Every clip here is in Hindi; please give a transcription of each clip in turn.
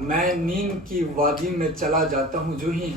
मैं नींद की वादी में चला जाता हूँ जो ही,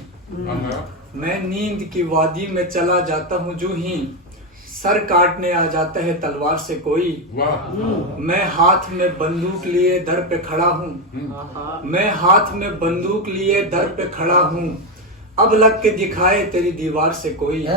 मैं नींद की वादी में चला जाता हूँ जो ही सर काटने आ जाता है तलवार से कोई। मैं हाथ में बंदूक लिए दर पे खड़ा हूँ, मैं हाथ में बंदूक लिए दर पे खड़ा हूँ, अब लग के दिखाए तेरी दीवार से कोई।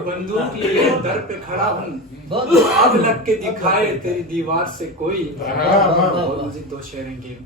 बंदूक लिए दर पे खड़ा हूँ, अब लग के दिखाए तेरी दीवार से कोई। मुझे दो शेर की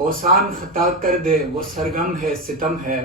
ओसान खता कर दे वो सरगम है सितम है,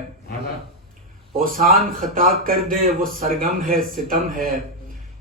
ओसान खता कर दे वो सरगम है सितम है,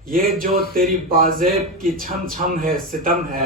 ये जो तेरी बाजेब की छम छम है सितम है।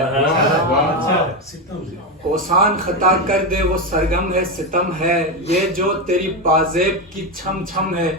ओसान खता कर दे वो सरगम है सितम है, ये जो तेरी बाजेब की छम छम है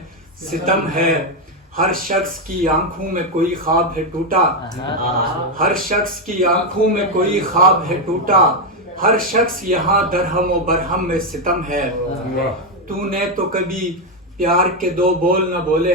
सितम है। हर शख्स की आंखों में कोई ख्वाब है टूटा, हर शख्स की आंखों में कोई ख्वाब है टूटा, हर शख्स यहाँ दरहम व बरहम में सितम है। तूने तो कभी प्यार के दो बोल न बोले,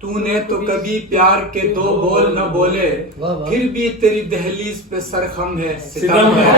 तूने तो कभी प्यार के दो बोल न बोले, फिर भी तेरी दहलीज पे सरखम है सितम है।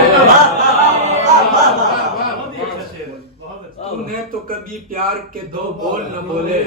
तूने तो कभी प्यार के दो बोल न बोले,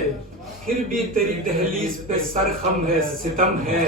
फिर भी तेरी दहलीज पे सरखम है सितम है।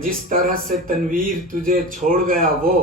जिस तरह से तनवीर तुझे छोड़ गया वो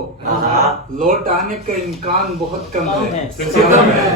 लौट आने का इम्कान बहुत कम है सितम है।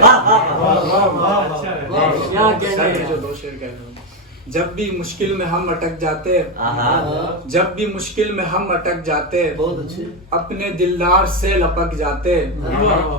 जो दो शेर कह रहे हो, जब भी मुश्किल में हम अटक जाते, जब भी मुश्किल में हम अटक जाते, अपने दिलदार से लपक जाते,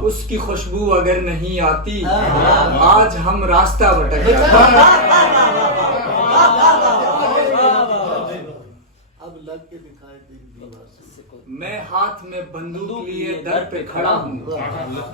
उसकी खुशबू अगर नहीं आती आज हम रास्ता भटक जाते। अब लग के दिखाए तेरी दीवार से, मैं हाथ में बंदूक लिए दर पे खड़ा हूँ,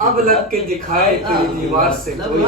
अब लग के दिखाए तेरी दीवार से कोई।